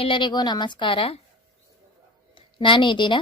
ಎಲ್ಲರಿಗೂ ನಮಸ್ಕಾರ. ನಾನು ಈ ದಿನ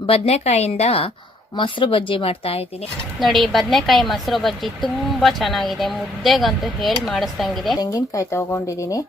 ಬದನೆಕಾಯಿಯಿಂದ ಮೊಸರು ಬಜ್ಜಿ ಮಾಡ್ತಾ ಇದ್ದೀನಿ. ನೋಡಿ, ಬದನೆಕಾಯಿ ಮೊಸರು ಬಜ್ಜಿ ತುಂಬಾ ಚೆನ್ನಾಗಿದೆ. ಮುದ್ದೆಗಂತೂ ಹೇಳಿ ಮಾಡಿಸ್ದಂಗಿದೆ. ತೆಂಗಿನಕಾಯಿ ತಗೊಂಡಿದ್ದೀನಿ,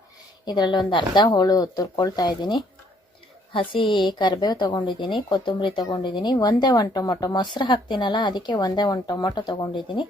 ಇದರಲ್ಲಿ ಒಂದು ಅರ್ಧ ಹೋಳು ತುರ್ಕೊಳ್ತಾ ಇದ್ದೀನಿ. ಹಸಿ ಕರಿಬೇವು ತಗೊಂಡಿದ್ದೀನಿ, ಕೊತ್ತಂಬರಿ ತಗೊಂಡಿದ್ದೀನಿ, ಒಂದೇ ಒಂದು ಟೊಮೊಟೊ. ಮೊಸರು ಹಾಕ್ತೀನಲ್ಲ, ಅದಕ್ಕೆ ಒಂದೇ ಒಂದು ಟೊಮೊಟೊ ತಗೊಂಡಿದ್ದೀನಿ.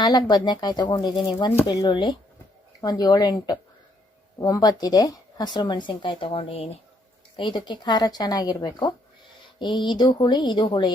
4 ಬದನೆಕಾಯಿ ತಗೊಂಡಿದ್ದೀನಿ, ಒಂದು ಬೆಳ್ಳುಳ್ಳಿ, ಒಂದು 7-8 9 ಇದೆ ಹಸಿರು ಮೆಣಸಿನ್ಕಾಯಿ ತಗೊಂಡಿದ್ದೀನಿ. ಇದಕ್ಕೆ ಖಾರ ಚೆನ್ನಾಗಿರಬೇಕು. ಇದು ಹುಳಿ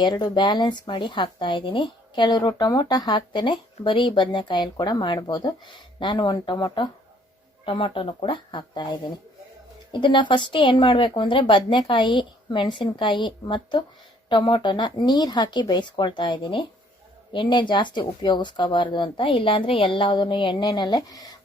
ಎರಡು ಬ್ಯಾಲೆನ್ಸ್ ಮಾಡಿ ಹಾಕ್ತಾ ಇದ್ದೀನಿ. ಕೆಲವರು ಟೊಮೊಟೊ ಹಾಕ್ತೇನೆ ಬರೀ ಬದನೆಕಾಯಲ್ಲಿ ಕೂಡ ಮಾಡ್ಬೋದು. ನಾನು ಒಂದು ಟೊಮೊಟೊನು ಕೂಡ ಹಾಕ್ತಾ ಇದ್ದೀನಿ. ಇದನ್ನು ಫಸ್ಟ್ ಏನು ಮಾಡಬೇಕು ಅಂದರೆ, ಬದನೆಕಾಯಿ, ಮೆಣಸಿನ್ಕಾಯಿ ಮತ್ತು ಟೊಮೊಟೊನ ನೀರು ಹಾಕಿ ಬೇಯಿಸ್ಕೊಳ್ತಾ ಇದ್ದೀನಿ. ಎಣ್ಣೆ ಜಾಸ್ತಿ ಉಪಯೋಗಿಸ್ಕೋಬಾರ್ದು ಅಂತ, ಇಲ್ಲಾಂದರೆ ಎಲ್ಲದನ್ನು ಎಣ್ಣೆನಲ್ಲೇ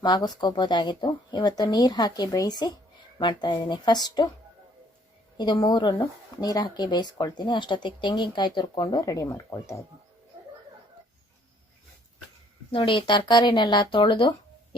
ಮಾಗಿಸ್ಕೋಬೋದಾಗಿತ್ತು. ಇವತ್ತು ನೀರು ಹಾಕಿ ಬೇಯಿಸಿ ಮಾಡ್ತಾ ಇದ್ದೀನಿ. ಫಸ್ಟು ಇದು 3 ನೀರು ಹಾಕಿ ಬೇಯಿಸ್ಕೊಳ್ತೀನಿ. ಅಷ್ಟೊತ್ತಿಗೆ ತೆಂಗಿನಕಾಯಿ ತುರ್ಕೊಂಡು ರೆಡಿ ಮಾಡ್ಕೊಳ್ತಾ ಇದ್ದೀನಿ. ನೋಡಿ, ತರಕಾರಿನೆಲ್ಲ ತೊಳೆದು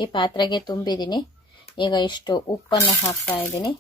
ಈ ಪಾತ್ರೆಗೆ ತುಂಬಿದ್ದೀನಿ. ಈಗ ಇಷ್ಟು ಉಪ್ಪನ್ನು ಹಾಕ್ತಾ ಇದ್ದೀನಿ.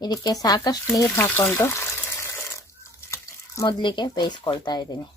ಇದಕ್ಕೆ ಸಾಕಷ್ಟು ನೀರು ಹಾಕ್ಕೊಂಡು ಮೊದಲಿಗೆ ಬೇಯಿಸ್ಕೊಳ್ತಾ ಇದ್ದೀನಿ.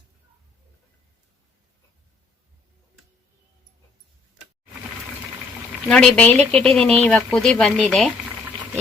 ನೋಡಿ, ಬೇಯಲಿಕ್ಕೆ ಇಟ್ಟಿದ್ದೀನಿ. ಇವಾಗ ಕುದಿ ಬಂದಿದೆ.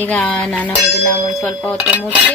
ಈಗ ನಾನು ಇದನ್ನ ಒಂದು ಸ್ವಲ್ಪ ಹೊತ್ತು ಮುಚ್ಚಿ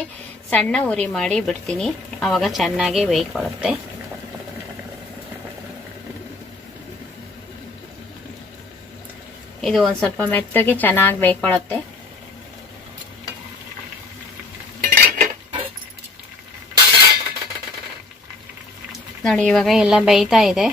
ಸಣ್ಣ ಉರಿ ಮಾಡಿ ಬಿಡ್ತೀನಿ. ಆವಾಗ ಚೆನ್ನಾಗಿ ಬೇಯ್ಕೊಳ್ಳುತ್ತೆ. ಇದು ಒಂದು ಸ್ವಲ್ಪ ಮೆತ್ತಗೆ ಚೆನ್ನಾಗಿ ಬೇಯ್ಕೊಳ್ಳುತ್ತೆ. ನೋಡಿ, ಇವಾಗ ಎಲ್ಲ ಬೇಯ್ತಾ ಇದೆ.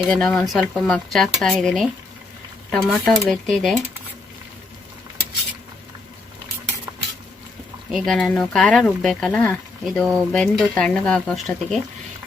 ಇದನ್ನು ಒಂದು ಸ್ವಲ್ಪ ಮಗ್ಚಾಕ್ತಾ ಇದ್ದೀನಿ. ಟೊಮೊಟೊ ಬೆತ್ತಿದೆ. ಈಗ ನಾನು ಖಾರ ರುಬ್ಬೇಕಲ್ಲ, ಇದು ಬೆಂದು ತಣ್ಣಗಾಗೋ ಅಷ್ಟೊತ್ತಿಗೆ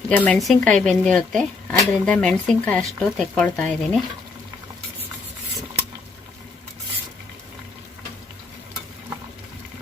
ಈಗ ಮೆಣಸಿನ್ಕಾಯಿ ಬೆಂದಿರುತ್ತೆ, ಅದರಿಂದ ಮೆಣಸಿನ್ಕಾಯಿ ಅಷ್ಟು ತೆಕ್ಕೊಳ್ತಾ ಇದ್ದೀನಿ.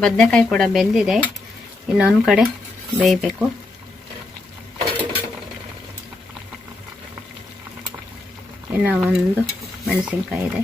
ಬದನೆಕಾಯಿ ಕೂಡ ಬೆಂದಿದೆ, ಇನ್ನೊಂದು ಕಡೆ ಬೇಯಬೇಕು. ಇನ್ನು ಒಂದು ಮೆಣಸಿನ್ಕಾಯಿ ಇದೆ.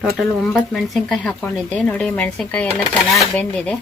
ಟೋಟಲ್ 9 ಮೆಣಸಿನ್ಕಾಯಿ ಹಾಕ್ಕೊಂಡಿದ್ದೆ. ನೋಡಿ, ಮೆಣಸಿನ್ಕಾಯಿ ಎಲ್ಲ ಚೆನ್ನಾಗಿ ಬೆಂದಿದೆ.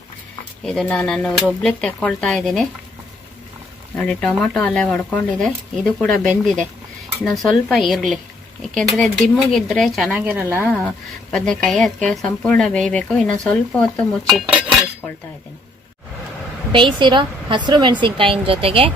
ಇದನ್ನು ನಾನು ರುಬ್ಲಿಕ್ಕೆ ತೆಕ್ಕೊಳ್ತಾ ಇದ್ದೀನಿ. ನೋಡಿ, ಟೊಮೊಟೊ ಅಲ್ಲೇ ಹೊಡ್ಕೊಂಡಿದೆ, ಇದು ಕೂಡ ಬೆಂದಿದೆ. ಇನ್ನೊಂದು ಸ್ವಲ್ಪ ಇರಲಿ, ಏಕೆಂದರೆ ದಿಮ್ಮಗಿದ್ರೆ ಚೆನ್ನಾಗಿರಲ್ಲ ಬದನೆಕಾಯಿ, ಅದಕ್ಕೆ ಸಂಪೂರ್ಣ ಬೇಯಬೇಕು. ಇನ್ನೊಂದು ಸ್ವಲ್ಪ ಹೊತ್ತು ಮುಚ್ಚಿಟ್ಟು ಬೇಯಿಸ್ಕೊಳ್ತಾ ಇದ್ದೀನಿ. ಬೇಯಿಸಿರೋ ಹಸಿರು ಮೆಣಸಿನ್ಕಾಯಿನ ಜೊತೆಗೆ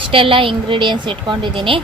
ಇಷ್ಟೆಲ್ಲ ಇಂಗ್ರೀಡಿಯೆಂಟ್ಸ್ ಇಟ್ಕೊಂಡಿದ್ದೀನಿ.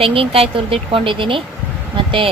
ತೆಂಗಿನಕಾಯಿ ತುರಿದಿಟ್ಕೊಂಡಿದ್ದೀನಿ, ಮತ್ತು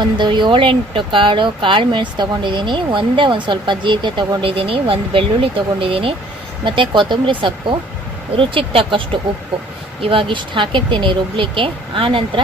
ಒಂದು 7-8 ಕಾಳು ಮೆಣಸು ತೊಗೊಂಡಿದ್ದೀನಿ, ಒಂದು ಸ್ವಲ್ಪ ಜೀರಿಗೆ ತೊಗೊಂಡಿದ್ದೀನಿ, ಒಂದು ಬೆಳ್ಳುಳ್ಳಿ ತೊಗೊಂಡಿದ್ದೀನಿ, ಮತ್ತು ಕೊತ್ತಂಬರಿ ಸೊಪ್ಪು, ರುಚಿಗೆ ತಕ್ಕಷ್ಟು ಉಪ್ಪು. ಇವಾಗ ಇಷ್ಟು ಹಾಕಿರ್ತೀನಿ ರುಬ್ಲಿಕ್ಕೆ. ಆನಂತರ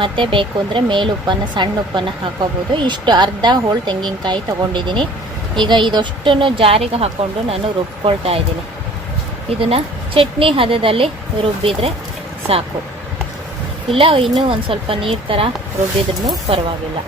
ಮತ್ತೆ ಬೇಕು ಅಂದರೆ ಮೇಲುಪ್ಪನ್ನು, ಸಣ್ಣ ಉಪ್ಪನ್ನು ಹಾಕೋಬೋದು. ಇಷ್ಟು ಅರ್ಧ ಹೋಳು ತೆಂಗಿನಕಾಯಿ ತೊಗೊಂಡಿದ್ದೀನಿ. ಈಗ ಇದಷ್ಟನ್ನು ಜಾರಿಗೆ ಹಾಕ್ಕೊಂಡು ನಾನು ರುಬ್ಕೊಳ್ತಾ ಇದ್ದೀನಿ. ಇದನ್ನು ಚಟ್ನಿ ಹದದಲ್ಲಿ ರುಬ್ಬಿದರೆ ಸಾಕು, ಇಲ್ಲ ಇನ್ನೂ ಒಂದು ಸ್ವಲ್ಪ ನೀರು ಥರ ರುಬ್ಬಿದ್ರೂ ಪರವಾಗಿಲ್ಲ.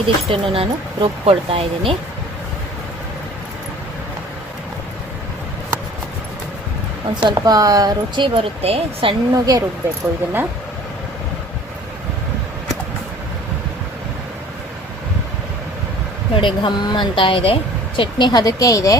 ಇದಿಷ್ಟನ್ನು ನಾನು ರುಬ್ಕೊಳ್ತಾ ಇದ್ದೀನಿ. ಒಂದು ಸ್ವಲ್ಪ ರುಚಿ ಬರುತ್ತೆ, ಸಣ್ಣಗೆ ರುಬ್ಬಬೇಕು ಇದನ್ನು. ನೋಡಿ, ಘಮ್ ಅಂತ ಇದೆ. ಚಟ್ನಿ ಹದಕ್ಕೆ ಇದೆ,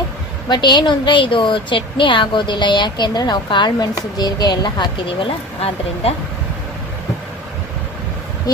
ಬಟ್ ಏನು ಅಂದರೆ ಇದು ಚಟ್ನಿ ಆಗೋದಿಲ್ಲ, ಯಾಕೆಂದರೆ ನಾವು ಕಾಳು ಮೆಣಸು ಜೀರಿಗೆ ಎಲ್ಲ ಹಾಕಿದ್ದೀವಲ್ಲ, ಆದ್ದರಿಂದ.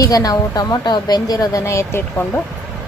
ಈಗ ನಾವು ಟೊಮೊಟೊ ಬೆಂದಿರೋದನ್ನು ಎತ್ತಿಟ್ಕೊಂಡು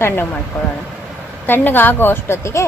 ತಣ್ಣಗೆ ಮಾಡ್ಕೊಳ್ಳೋಣ. ತಣ್ಣಗಾಗೋ ಅಷ್ಟೊತ್ತಿಗೆ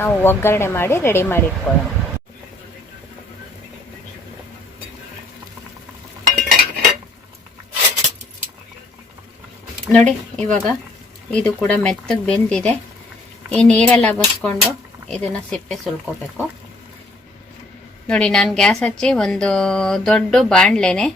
ನಾವು ಒಗ್ಗರಣೆ ಮಾಡಿ ರೆಡಿ ಮಾಡಿ ಇಟ್ಕೊಳ್ಳೋಣ. ನೋಡಿ, ಇವಾಗ ಇದು ಕೂಡ ಮೆತ್ತಗೆ ಬೆಂದಿದೆ. ಈ ನೀರೆಲ್ಲ ಬಸ್ಕೊಂಡು ಇದನ್ನು ಸಿಪ್ಪೆ ಸುಲ್ಕೋಬೇಕು. ನೋಡಿ, ನಾನು ಗ್ಯಾಸ್ ಹಚ್ಚಿ ಒಂದು ದೊಡ್ಡ ಬಾಣಲೆನೆ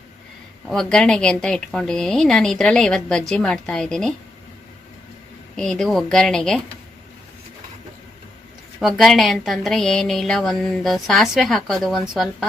ಒಗ್ಗರಣೆಗೆ ಅಂತ ಇಟ್ಕೊಂಡಿದ್ದೀನಿ. ನಾನು ಇದರಲ್ಲೇ ಇವತ್ತು ಬಜ್ಜಿ ಮಾಡ್ತಾ ಇದ್ದೀನಿ. ಇದು ಒಗ್ಗರಣೆ ಅಂತಂದರೆ ಏನೂ ಇಲ್ಲ, ಒಂದು ಸಾಸಿವೆ ಹಾಕೋದು, ಒಂದು ಸ್ವಲ್ಪ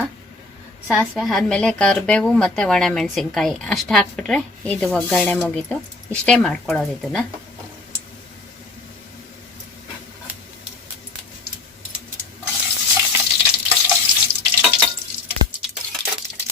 ಸಾಸಿವೆ ಆದಮೇಲೆ ಕರಿಬೇವು ಮತ್ತು ಒಣ ಮೆಣಸಿನ್ಕಾಯಿ ಅಷ್ಟು ಹಾಕ್ಬಿಟ್ರೆ ಇದು ಒಗ್ಗರಣೆ ಮುಗೀತು. ಇಷ್ಟೇ ಮಾಡ್ಕೊಳ್ಳೋದು ಇದನ್ನು.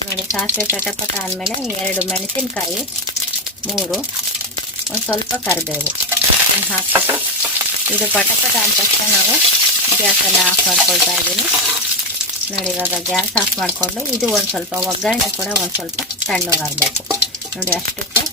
ನೋಡಿ ಸಾಸಿವೆ ಚಟಪಟ ಆದಮೇಲೆ 2 ಮೆಣಸಿನಕಾಯಿ, 3 ಒಂದು ಸ್ವಲ್ಪ ಕರಿಬೇವು ಹಾಕ್ಬಿಟ್ಟು ಇದು ಪಟಪಟ ಅಂದ ತಕ್ಷಣ ನಾವು ಗ್ಯಾಸನ್ನು ಆಫ್ ಮಾಡ್ಕೊಳ್ತಾ ಇದ್ದೀನಿ ನೋಡಿ. ಇವಾಗ ಗ್ಯಾಸ್ ಆಫ್ ಮಾಡಿಕೊಂಡು ಇದು ಒಂದು ಸ್ವಲ್ಪ ಒಗ್ಗರಣೆ ಕೂಡ ಒಂದು ಸ್ವಲ್ಪ ತಣ್ಣಗಾಗಬೇಕು ನೋಡಿ. ಅಷ್ಟಕ್ಕೆ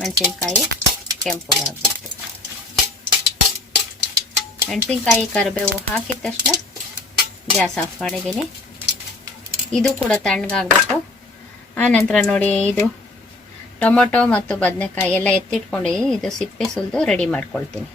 ಮೆಣಸಿನ್ಕಾಯಿ ಕೆಂಪುಗಾಗಬೇಕು. ಮೆಣಸಿನ್ಕಾಯಿ ಕರಿಬೇವು ಹಾಕಿದ ತಕ್ಷಣ ಗ್ಯಾಸ್ ಆಫ್ ಮಾಡಿದ್ದೀನಿ. ಇದು ಕೂಡ ತಣ್ಣಗಾಗಬೇಕು. ಆನಂತರ ನೋಡಿ ಇದು ಟೊಮೊಟೊ ಮತ್ತು ಬದನೆಕಾಯಿ ಎಲ್ಲ ಎತ್ತಿಟ್ಕೊಂಡಿದ್ದೀನಿ. ಇದು ಸಿಪ್ಪೆ ಸುಲಿದು ರೆಡಿ ಮಾಡ್ಕೊಳ್ತೀನಿ.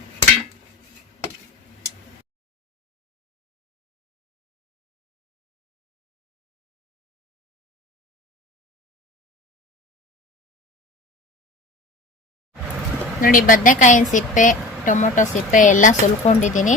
ನೋಡಿ ಬದನೆಕಾಯಿನ ಸಿಪ್ಪೆ, ಟೊಮೊಟೊ ಸಿಪ್ಪೆ ಎಲ್ಲ ಸುಲ್ಕೊಂಡಿದ್ದೀನಿ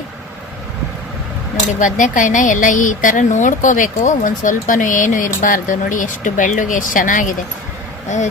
ನೋಡಿ. ಬದನೆಕಾಯಿನ ಎಲ್ಲ ಈ ಥರ ನೋಡ್ಕೋಬೇಕು, ಒಂದು ಸ್ವಲ್ಪನೂ ಏನು ಇರಬಾರ್ದು ನೋಡಿ. ಎಷ್ಟು ಬೆಳ್ಳಗೆ ಎಷ್ಟು ಚೆನ್ನಾಗಿದೆ,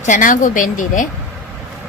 ಚೆನ್ನಾಗೂ ಬೆಂದಿದೆ.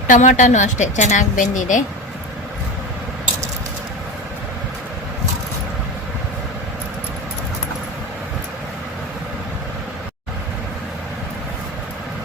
ಟೊಮೊಟೊನೂ ಅಷ್ಟೇ ಚೆನ್ನಾಗಿ ಬೆಂದಿದೆ.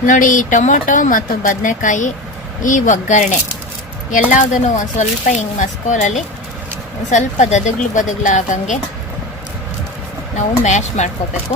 ನೋಡಿ ಈ ಟೊಮೊಟೊ ಮತ್ತು ಬದನೆಕಾಯಿ ಈ ಒಗ್ಗರಣೆ ಎಲ್ಲದನ್ನು ಒಂದು ಸ್ವಲ್ಪ ಹಿಂಗೆ ಮಸ್ಕೋಲಲ್ಲಿ ಒಂದು ಸ್ವಲ್ಪ ಬದುಗ್ಲು ಆಗಂಗೆ ನಾವು ಮ್ಯಾಶ್ ಮಾಡ್ಕೋಬೇಕು.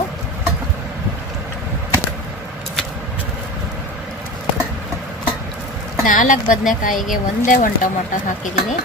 ನಾಲ್ಕು ಬದನೆಕಾಯಿಗೆ ಒಂದೇ ಒಂದು ಟೊಮೊಟೊ ಹಾಕಿದ್ದೀನಿ.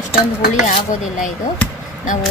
ಅಷ್ಟೊಂದು ಹುಳಿ ಆಗೋದಿಲ್ಲ ಇದು. ನಾವು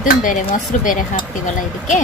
ಇದನ್ನು ಬೇರೆ ಮೊಸರು ಬೇರೆ ಹಾಕ್ತೀವಲ್ಲ ಇದಕ್ಕೆ,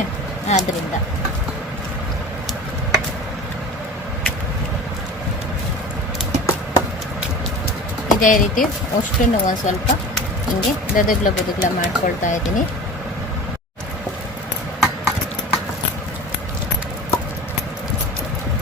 ಆದ್ದರಿಂದ ಇದೇ ರೀತಿ ಅಷ್ಟನ್ನು ಒಂದು ಸ್ವಲ್ಪ ಹಿಂಗೆ ಬದುಗ್ಲ ಮಾಡ್ಕೊಳ್ತಾ ಇದ್ದೀನಿ.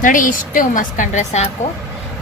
ನೋಡಿ ಇಷ್ಟು ಮಸ್ಕೊಂಡ್ರೆ ಸಾಕು.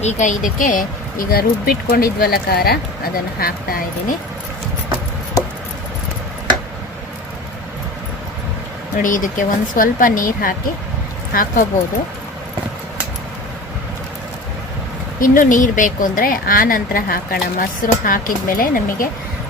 ಈಗ ಇದಕ್ಕೆ ಈಗ ರುಬ್ಬಿಟ್ಕೊಂಡಿದ್ವಲ್ಲ ಖಾರ, ಅದನ್ನು ಹಾಕ್ತಾ ಇದ್ದೀನಿ ನೋಡಿ. ಇದಕ್ಕೆ ಒಂದು ಸ್ವಲ್ಪ ನೀರು ಹಾಕೋಬಹುದು. ಇನ್ನು ನೀರು ಬೇಕು ಅಂದರೆ ಆ ನಂತರ ಹಾಕೋಣ. ಮೊಸರು ಹಾಕಿದ್ಮೇಲೆ ನಮಗೆ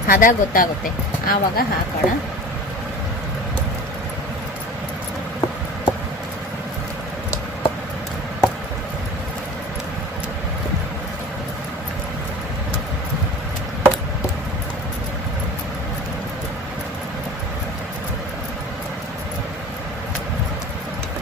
ಹದ ಗೊತ್ತಾಗುತ್ತೆ, ಆವಾಗ ಹಾಕೋಣ.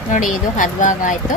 ನೋಡಿ ಇದು ಹದವಾಗಾಯಿತು.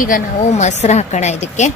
ಈಗ ನಾವು ಮೊಸರು ಹಾಕೋಣ ಇದಕ್ಕೆ.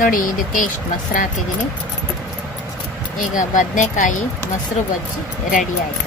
ನೋಡಿ ಇದಕ್ಕೆ ಇಷ್ಟು ಮೊಸರು ಹಾಕಿದ್ದೀನಿ. ಈಗ ಬದನೆಕಾಯಿ ಮೊಸರು ಬಜ್ಜಿ ರೆಡಿ ಆಯಿತು.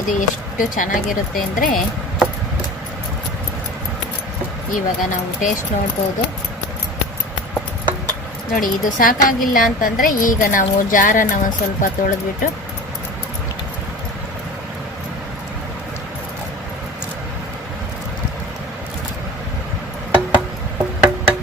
ಇದು ಎಷ್ಟು ಚೆನ್ನಾಗಿರುತ್ತೆ ಅಂದರೆ ಇವಾಗ ನಾವು ಟೇಸ್ಟ್ ನೋಡ್ಬೋದು ನೋಡಿ. ಇದು ಸಾಕಾಗಿಲ್ಲ ಅಂತಂದರೆ ಈಗ ನಾವು ಜಾರನ್ನು ಒಂದು ಸ್ವಲ್ಪ ತೊಳೆದ್ಬಿಟ್ಟು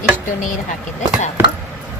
ಇಷ್ಟು ನೀರು ಹಾಕಿದರೆ ಸಾಕು.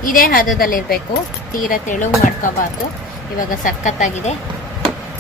ಇದೇ ಹದದಲ್ಲಿರಬೇಕು, ತೀರಾ ತೆಳುವು ಮಾಡ್ಕೋಬಾರ್ದು. ಇವಾಗ ಸಖತ್ತಾಗಿದೆ.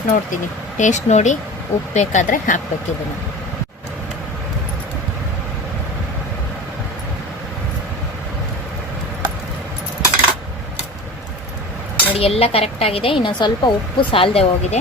ನೋಡ್ತೀನಿ, ಟೇಸ್ಟ್ ನೋಡಿ ಉಪ್ಪು ಬೇಕಾದರೆ ಹಾಕಬೇಕಿದನ್ನು. ನೋಡಿ ಎಲ್ಲ ಕರೆಕ್ಟಾಗಿದೆ. ಇನ್ನೊಂದು ಸ್ವಲ್ಪ ಉಪ್ಪು ಸಾಲದೆ ಹೋಗಿದೆ.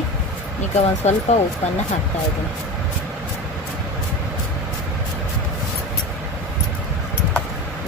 ಈಗ ಒಂದು ಸ್ವಲ್ಪ ಉಪ್ಪನ್ನು ಹಾಕ್ತಾ ಇದ್ದೀನಿ.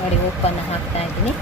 ನೋಡಿ ಉಪ್ಪನ್ನು ಹಾಕ್ತಾ ಇದ್ದೀನಿ.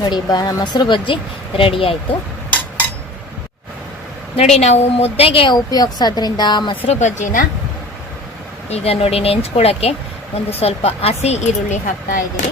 ನೋಡಿ ಮೊಸರು ಬಜ್ಜಿ ರೆಡಿ ಆಯಿತು. ನೋಡಿ ನಾವು ಮುದ್ದೆಗೆ ಉಪಯೋಗಿಸೋದ್ರಿಂದ ಮೊಸರು ಬಜ್ಜಿನ ಈಗ ನೋಡಿ ನೆಂಚ್ಕೊಳ್ಳೋಕ್ಕೆ ಒಂದು ಸ್ವಲ್ಪ ಹಸಿ ಈರುಳ್ಳಿ ಹಾಕ್ತಾ ಇದ್ದೀನಿ.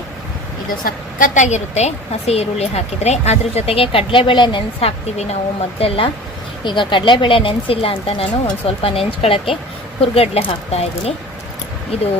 ಇದು ಸಖತ್ತಾಗಿರುತ್ತೆ ಹಸಿ ಈರುಳ್ಳಿ ಹಾಕಿದರೆ. ಅದ್ರ ಜೊತೆಗೆ ಕಡಲೆಬೇಳೆ ನೆನೆಸಿ ಹಾಕ್ತೀವಿ ನಾವು ಮೊದಲೆಲ್ಲ. ಈಗ ಕಡಲೆಬೇಳೆ ನೆನೆಸಿಲ್ಲ ಅಂತ ನಾನು ಒಂದು ಸ್ವಲ್ಪ ನೆಂಚ್ಕೊಳ್ಳೋಕ್ಕೆ ಹುರ್ಗಡ್ಲೆ ಹಾಕ್ತಾ ಇದ್ದೀನಿ. ಇದು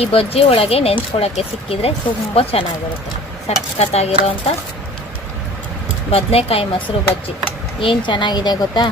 ಈ ಬಜ್ಜಿ ಒಳಗೆ ನೆಂಚ್ಕೊಳ್ಳೋಕ್ಕೆ ಸಿಕ್ಕಿದರೆ ತುಂಬ ಚೆನ್ನಾಗಿರುತ್ತೆ. ಸಖತ್ತಾಗಿರೋವಂಥ ಬದನೆಕಾಯಿ ಮೊಸರು ಬಜ್ಜಿ ಏನು ಚೆನ್ನಾಗಿದೆ ಗೊತ್ತಾ.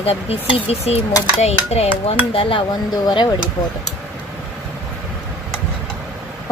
ಈಗ ಬಿಸಿ ಬಿಸಿ ಮುದ್ದೆ ಇದ್ದರೆ ಒಂದಲ್ಲ 1.5 ಹೊಡಿಬೋದು.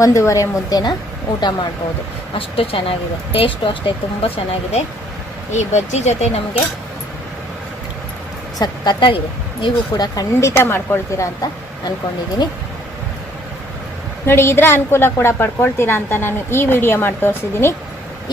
1.5 ಮುದ್ದೆನ ಊಟ ಮಾಡ್ಬೋದು. ಅಷ್ಟು ಚೆನ್ನಾಗಿದೆ. ಟೇಸ್ಟು ಅಷ್ಟೇ ತುಂಬ ಚೆನ್ನಾಗಿದೆ. ಈ ಬಜ್ಜಿ ಜೊತೆ ನಮಗೆ ಸಖತ್ತಾಗಿದೆ. ನೀವು ಕೂಡ ಖಂಡಿತ ಮಾಡ್ಕೊಳ್ತೀರಾ ಅಂತ ಅಂದ್ಕೊಂಡಿದ್ದೀನಿ. ನೋಡಿ, ಇದರ ಅನುಕೂಲ ಕೂಡ ಪಡ್ಕೊಳ್ತೀರಾ ಅಂತ ನಾನು ಈ ವಿಡಿಯೋ ಮಾಡಿ ತೋರಿಸಿದ್ದೀನಿ.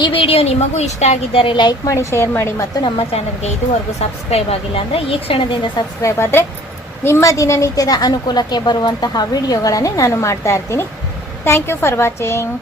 ಈ ವಿಡಿಯೋ ನಿಮಗೂ ಇಷ್ಟ ಆಗಿದ್ದರೆ ಲೈಕ್ ಮಾಡಿ, ಶೇರ್ ಮಾಡಿ ಮತ್ತು ನಮ್ಮ ಚಾನಲ್ಗೆ ಇದುವರೆಗೂ ಸಬ್ಸ್ಕ್ರೈಬ್ ಆಗಿಲ್ಲ ಅಂದರೆ ಈ ಕ್ಷಣದಿಂದ ಸಬ್ಸ್ಕ್ರೈಬ್ ಆದರೆ ನಿಮ್ಮ ದಿನನಿತ್ಯದ ಅನುಕೂಲಕ್ಕೆ ಬರುವಂತಹ ವಿಡಿಯೋಗಳನ್ನೇ ನಾನು ಮಾಡ್ತಾ ಇರ್ತೀನಿ. Thank you for watching.